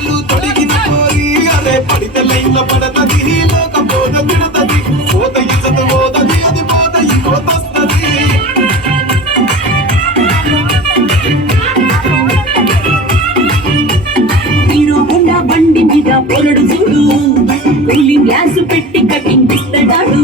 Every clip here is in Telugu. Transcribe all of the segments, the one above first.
కాలు తొడిగిన కోరి అదే పడితే లైన్ల పడతది లేకపోత తిడతది పోత ఇసత పోతది అది పోత ఇంకోతొస్తది హీరో హోండా బండి మీద పొరడు చూడు కూలింగ్ గ్లాస్ పెట్టి కటింగ్ ఇస్తాడు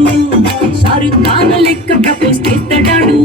షారుఖ్ ఖాన్ లెక్క ప్రపోజ్ చేస్తాడు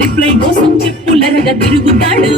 రిప్లై కోసం చెప్పులరగా తిరుగుతాడు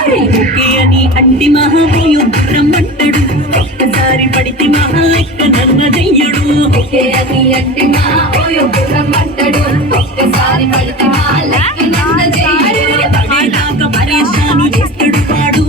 అరే ఓకే అని అంటి మహామోయో రమ్మంటాడు ఒక్కసారి పడితే మహా లెక్క నమ్మదయ్యడు ఓకే అని అంటే మహామోయో రమ్మంటాడు ఒక్కసారి పడితే మహా లెక్క నమ్మదయ్యడు పడేదాకా పరేషాను చేస్తాడు వాడు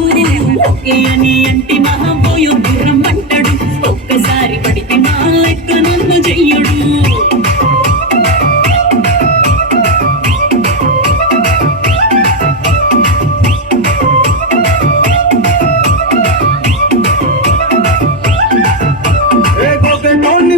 ఓకే అని అంటే మహామోయో రమ్మంటాడు ఒక్కసారి పడితే మహా లెక్క నమ్మదయ్యడు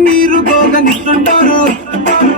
మీరు గోగనిస్తుంటారు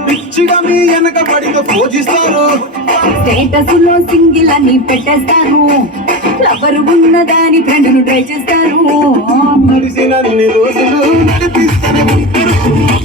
పిచ్చిగా మీ వెనక పడిగా పూజిస్తారు స్టేటస్ లో సింగిల్ అని పెట్టేస్తారు లవరు ఉన్నదాని ఫ్రెండ్ ను ట్రై చేస్తారు నడిచినన్ని రోజులు నడిపిస్తూనే ఉంటారు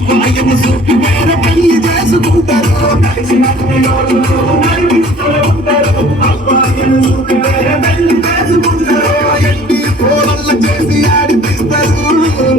అబ్బాయిని చూపి వేరే పెళ్లి చేసుకుంటారు నడిచినన్ని రోజులు నడిపిస్తూనే ఉంటారు అబ్బాయిని చూపి వేరే పెళ్లి చేసుకుంటారు ఎట్టి పోవల్ల చేసి ఆడిపిస్తారు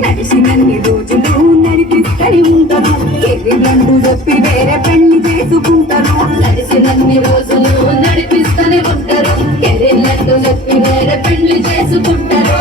నడిచినన్ని రోజులు నడిపిస్తూనే ఉంటారు కెరీర్లంటూ చెప్పి వేరే పెళ్లి చేసుకుంటారు నడిచినన్ని రోజులు నడిపిస్తూనే ఉంటారు కెరీర్లంటూ చెప్పి వేరే పెళ్లి చేసుకుంటారు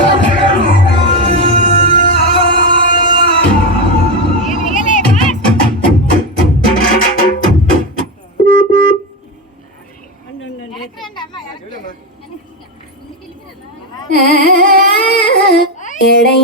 ఏడై